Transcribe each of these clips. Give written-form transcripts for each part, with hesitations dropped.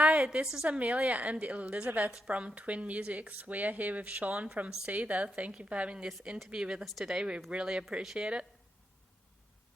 Hi, this is Amelia and Elizabeth from Twinmusix. We are here with Shaun from Seether. Thank you for having this interview with us today. We really appreciate it.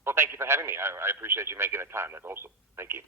Well, thank you for having me. I appreciate you making the time. That's awesome. Thank you.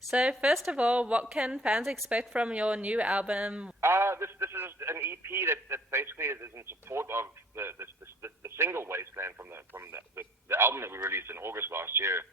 So, first of all, what can fans expect from your new album? This is an EP that basically is in support of the single Wasteland from the album that we released in August last year.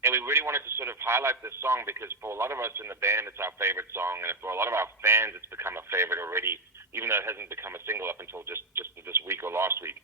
And we really wanted to sort of highlight this song because for a lot of us in the band, it's our favorite song, and for a lot of our fans, it's become a favorite already, even though it hasn't become a single up until just this week or last week.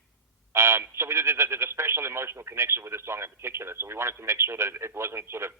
So there's a special emotional connection with this song in particular. So we wanted to make sure that it wasn't sort of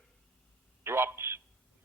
dropped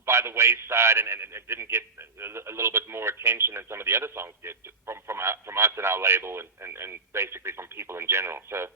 by the wayside and it didn't get a little bit more attention than some of the other songs did from us and our label and basically from people in general. So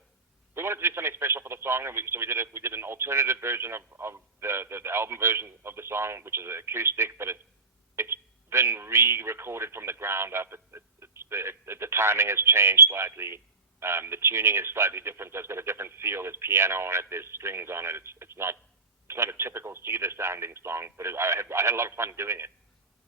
we wanted to do something special for the song, and we did an alternative version of the album version of the song, which is acoustic, but it's been re-recorded from the ground up. The timing has changed slightly. The tuning is slightly different. So it's got a different feel. There's piano on it. There's strings on it. It's not a typical Seether sounding song, but I had a lot of fun doing it.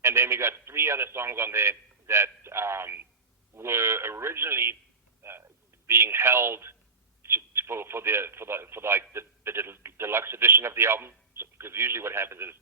And then we got 3 other songs on there that were originally being held for the deluxe edition of the album, because usually what happens is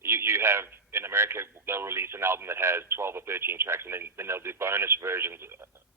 you have in America they'll release an album that has 12 or 13 tracks, and then they'll do bonus versions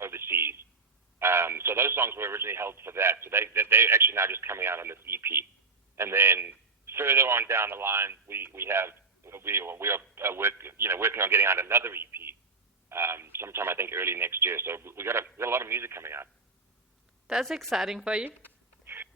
overseas. So those songs were originally held for that. So they're actually now just coming out on this EP. And then further on down the line, we are working on getting out another EP sometime I think early next year. So we got a lot of music coming out. That's exciting for you.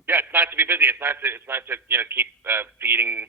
Yeah, it's nice to be busy. It's nice to keep feeding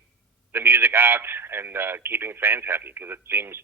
the music out and keeping fans happy, because it seems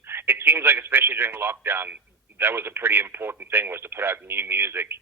like, especially during lockdown, that was a pretty important thing, was to put out new music,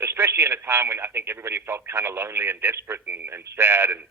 especially in a time when I think everybody felt kind of lonely and desperate and sad, and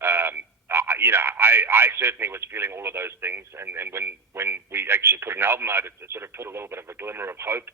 I certainly was feeling all of those things, and when we actually put an album out, it sort of put a little bit of a glimmer of hope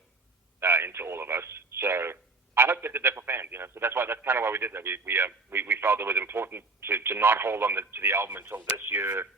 into all of us. So I hope they did that for fans, So that's kind of why we did that. We felt it was important to not hold on to the album until this year,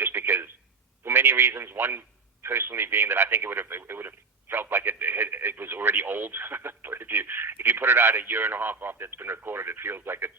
just because, for many reasons. One, personally, being that I think it would have felt like it was already old. But if you put it out a year and a half after it's been recorded, it feels like it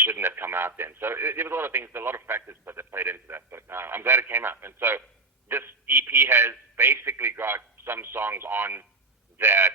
shouldn't have come out then. So it was a lot of things, a lot of factors that played into that. But I'm glad it came out. And so this EP has basically got some songs on that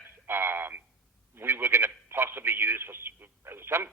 we were going to possibly use for some,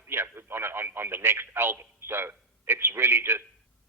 on the next album. So it's really just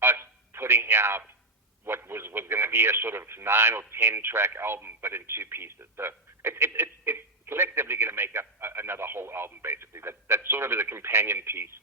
us putting out what was going to be a sort of 9 or 10 track album, but in 2 pieces. So it's collectively going to make up another whole album, basically. That sort of is a companion piece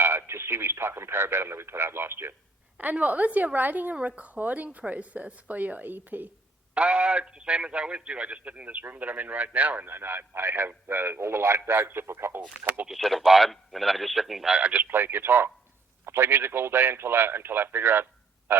to Series Puck and Parabellum that we put out last year. And what was your writing and recording process for your EP? It's the same as I always do. I just sit in this room that I'm in right now, and I have all the lights out except for a couple to set a vibe, and then I just sit and I just play guitar. I play music all day until I figure out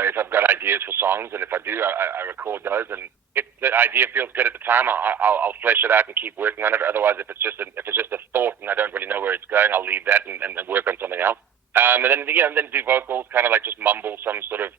if I've got ideas for songs, and if I do, I record those. And if the idea feels good at the time, I'll flesh it out and keep working on it. Otherwise, if it's just a thought and I don't really know where it's going, I'll leave that and work on something else. And then do vocals, kind of like just mumble some sort of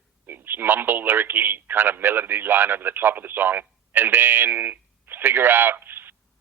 mumble lyricy kind of melody line over the top of the song, and then figure out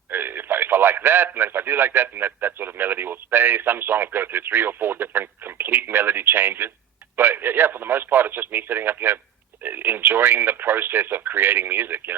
if I like that, and then if I do like that, then that sort of melody will stay. Some songs go through 3 or 4 different complete melody changes, but yeah, for the most part, it's just me sitting up here enjoying the process of creating music.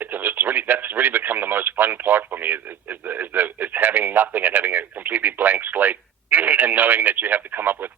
That's really become the most fun part for me is having nothing and having a completely blank slate, and knowing that you have to come up with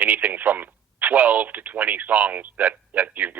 anything from 12 to 20 songs that you're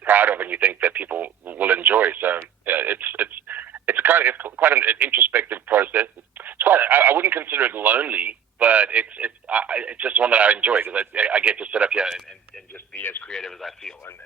proud of and you think that people will enjoy. So it's quite an introspective process. I wouldn't consider it lonely, but it's just one that I enjoy, because I get to sit up here and just be as creative as I feel, and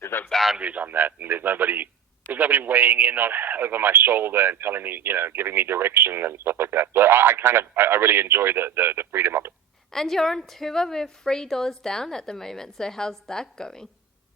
there's no boundaries on that, and there's nobody weighing in over my shoulder and telling me, giving me direction and stuff like that. So I really enjoy the freedom of it. And you're on tour with 3 Doors Down at the moment, so how's that going?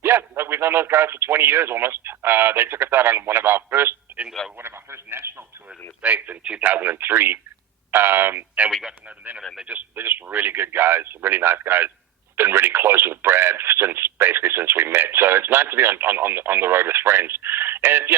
Yeah, we've known those guys for 20 years almost. They took us out on one of our first national tours in the States in 2003. And we got to know them then, and they're just really good guys, really nice guys. Been really close with Brad since we met. So it's nice to be on the road with friends. And it's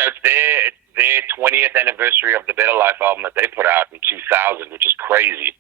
their 20th anniversary of the Better Life album that they put out in 2000, which is crazy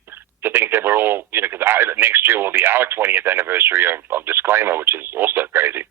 to think that we're all, because next year will be our 20th anniversary of Disclaimer, which is also crazy.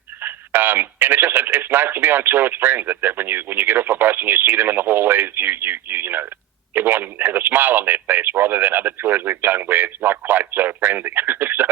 And it's nice to be on tour with friends. That when you get off a bus and you see them in the hallways, everyone has a smile on their face, rather than other tours we've done where it's not quite so friendly. So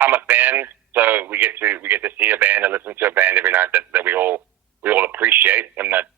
I'm a fan, so we get to see a band and listen to a band every night that we all appreciate, and that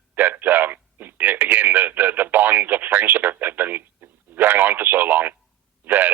again the bonds of friendship have been going on for so long that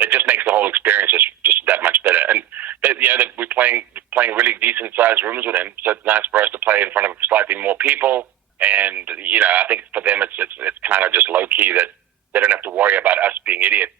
it just makes the whole experience just that much better. And that we're playing really decent sized rooms with them, so it's nice for us to play in front of slightly more people. And I think for them it's kind of just low key that they don't have to worry about us being idiots.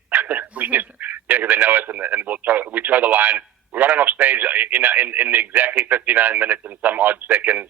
We just because they know us, and we toe the line. We're running off stage in exactly 59 minutes and some odd seconds.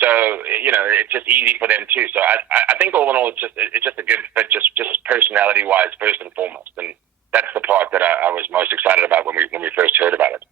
So it's just easy for them too. So I think all in all it's just a good fit, just personality wise first and foremost. And that's the part that I was most excited about when we first heard about it.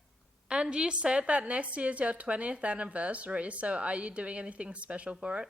And you said that next year is your 20th anniversary, so are you doing anything special for it?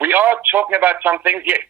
We are talking about some things, yes.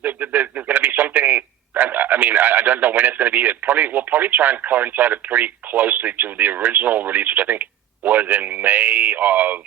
There's going to be something, I don't know when it's going to be. We'll probably try and coincide it pretty closely to the original release, which I think was in May of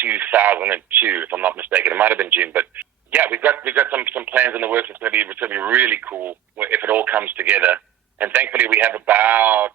2002, if I'm not mistaken. It might have been June, but yeah, we've got some plans in the works. It's going to be really cool if it all comes together. And thankfully, we have about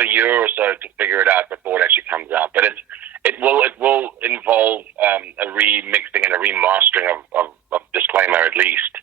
a year or so to figure it out before it actually comes out. But it will involve a remixing and a remastering of Disclaimer at least.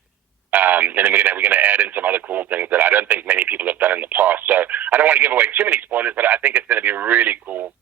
And then we're going to add in some other cool things that I don't think many people have done in the past. So I don't want to give away too many spoilers, but I think it's going to be really cool.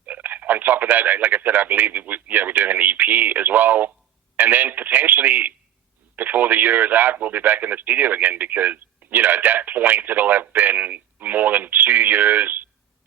On top of that, like I said, I believe we're doing an EP as well. And then potentially before the year is out, we'll be back in the studio again because at that point, it'll have been more than 2 years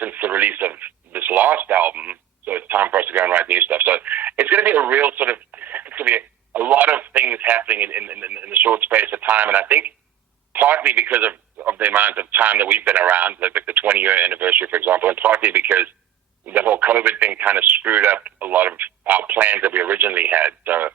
since the release of this last album. So it's time for us to go and write new stuff. So it's going to be a lot of things happening in the short space of time. And I think partly because of the amount of time that we've been around, like the 20-year anniversary, for example, and partly because the whole COVID thing kind of screwed up a lot of our plans that we originally had. So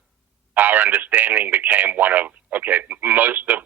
our understanding became one of, okay, most of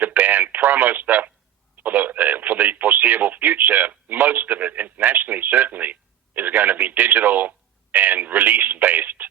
the band promo stuff for the foreseeable future, most of it internationally certainly is going to be digital and release based,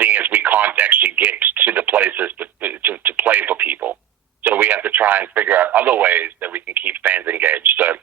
seeing as we can't actually get to the places to play for people. So we have to try and figure out other ways that we can keep fans engaged. So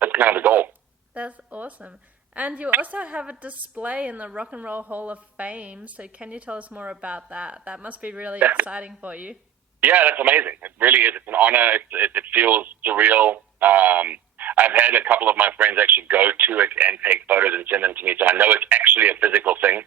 that's kind of the goal. That's awesome. And you also have a display in the Rock and Roll Hall of Fame. So can you tell us more about that? That must be really exciting for you. Yeah, that's amazing. It really is. It's an honor. It feels surreal. I've had a couple of my friends actually go to it and take photos and send them to me, so I know it's actually a physical thing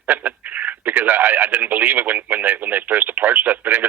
because I didn't believe it when they first approached us. But it's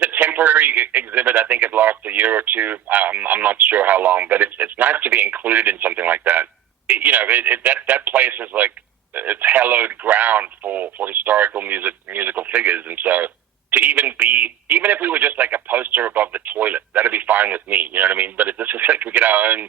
a temporary exhibit. I think it lasts a year or two. I'm not sure how long, but it's nice to be included in something like that. That place is like it's hallowed ground for historical musical figures, and so. To even if we were just like a poster above the toilet, that'd be fine with me. You know what I mean? But this is like we get our own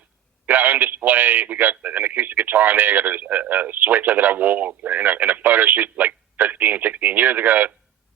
display. We got an acoustic guitar in there. I got a sweater that I wore in a photo shoot like 15, 16 years ago.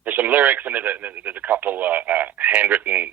There's some lyrics and there's a couple handwritten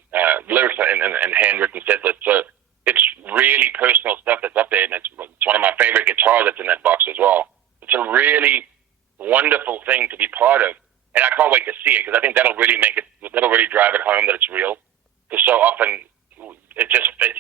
lyrics and handwritten set lists. So it's really personal stuff that's up there, and it's one of my favorite guitars that's in that box as well. It's a really wonderful thing to be part of. And I can't wait to see it because I think that'll really drive it home that it's real. Because so often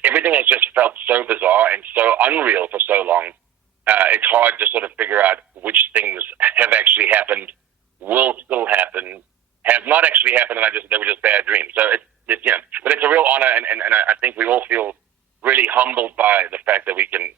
everything has just felt so bizarre and so unreal for so long. It's hard to sort of figure out which things have actually happened, will still happen, have not actually happened, and they were just bad dreams. So but it's a real honor, and I think we all feel really humbled by the fact that we're in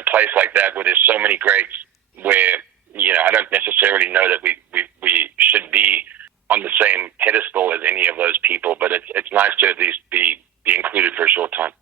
a place like that where there's so many greats where. I don't necessarily know that we should be on the same pedestal as any of those people, but it's nice to at least be included for a short time.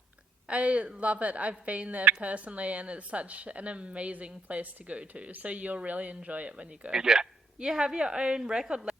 I love it. I've been there personally, and it's such an amazing place to go to. So you'll really enjoy it when you go. Yeah. You have your own record label.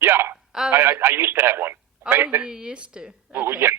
Yeah. I used to have one. Oh, you used to. Okay.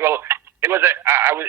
Well, it was I was.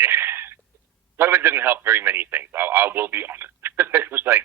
COVID didn't help very many things. I will be honest. It was like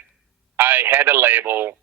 I had a label,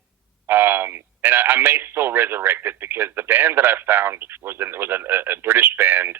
and I may still resurrect it because the band that I found was a British band,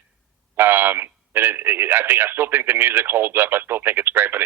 and I still think the music holds up. I still think it's great, but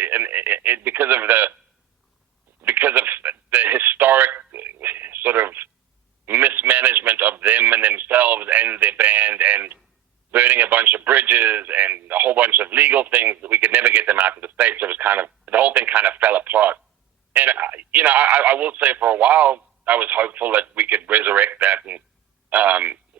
because of the historic sort of mismanagement of them and themselves and their band and burning a bunch of bridges and a whole bunch of legal things that we could never get them out to the States. It was the whole thing kind of fell apart. And, I will say for a while, I was hopeful that we could resurrect that and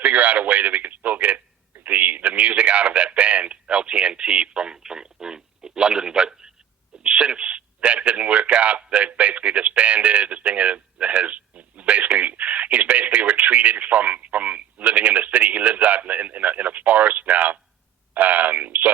figure out a way that we could still get the music out of that band, LTNT, from London. But since that didn't work out, they basically disbanded. The singer he's basically retreated from living in the city. He lives out in a forest now. So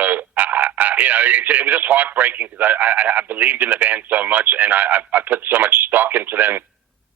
it was just heartbreaking because I believed in the band so much, and I put so much stock into them,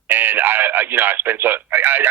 and I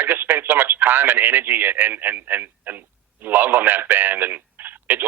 just spent so much time and energy and love on that band, and it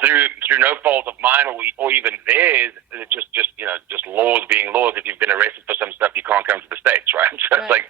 through no fault of mine or even theirs, it just laws being laws. If you've been arrested for some stuff, you can't come to the States, right? So it's like,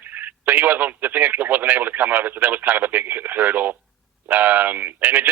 so the singer wasn't able to come over, so that was kind of a big hurdle. And it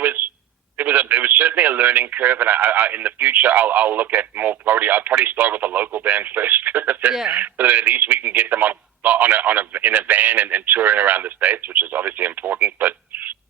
was certainly a learning curve, and I in the future I'll look at more probably. I'll probably start with a local band first, so that at least we can get them in a van and touring around the States, which is obviously important. But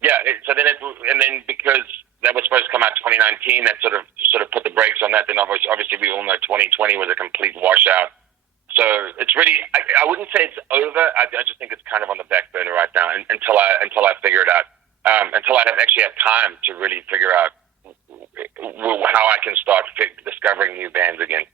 then because that was supposed to come out 2019, that sort of put the brakes on that. Then obviously we all know 2020 was a complete washout. So it's really, I wouldn't say it's over. I just think it's kind of on the back burner right now until I figure it out. Until I actually have time to really figure out how I can start discovering new bands again.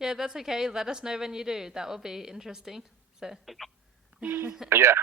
Yeah, that's okay. Let us know when you do. That will be interesting. So. Yeah,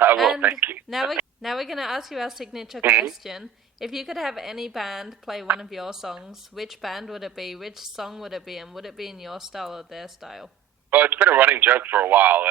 I will. Thank you. Now we're going to ask you our signature question. If you could have any band play one of your songs, which band would it be? Which song would it be? And would it be in your style or their style? Well, it's been a running joke for a while.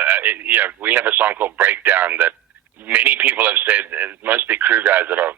We have a song called Breakdown that many people have said, mostly crew guys that are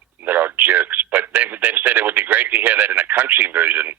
jerks, but they've said it would be great to hear that in a country version.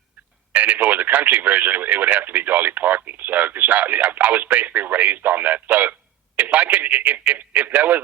And if it was a country version, it would have to be Dolly Parton. So, because I was basically raised on that. So, if there was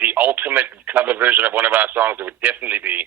the ultimate cover version of one of our songs, it would definitely be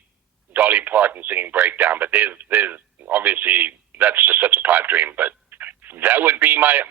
Dolly Parton singing Breakdown. But there's obviously, that's just such a pipe dream. But that would be my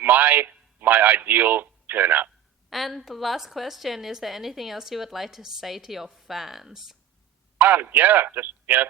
ideal turnout. And the last question, is there anything else you would like to say to your fans?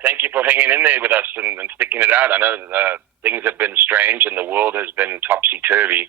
Thank you for hanging in there with us and sticking it out. I know things have been strange and the world has been topsy-turvy.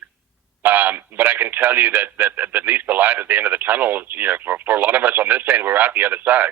But I can tell you that at least the light at the end of the tunnel is, for a lot of us on this end, we're out the other side.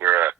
We're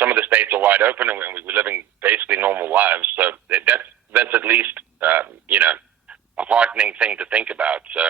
some of the states are wide open and we're living basically normal lives. So that's at least, a heartening thing to think about. So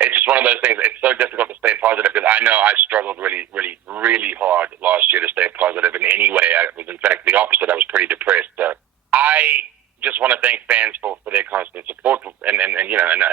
it's just one of those things. It's so difficult to stay positive because I know I struggled really, really, really hard last year to stay positive in any way. I was, in fact, the opposite. I was pretty depressed. So I just want to thank fans for their constant support and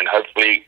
hopefully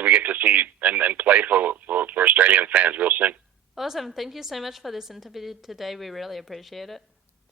we get to see and play for Australian fans real soon. Awesome. Thank you so much for this interview today. We really appreciate it.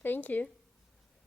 Thank you.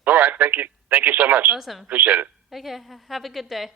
All right. Thank you. Thank you so much. Awesome. Appreciate it. Okay. Have a good day.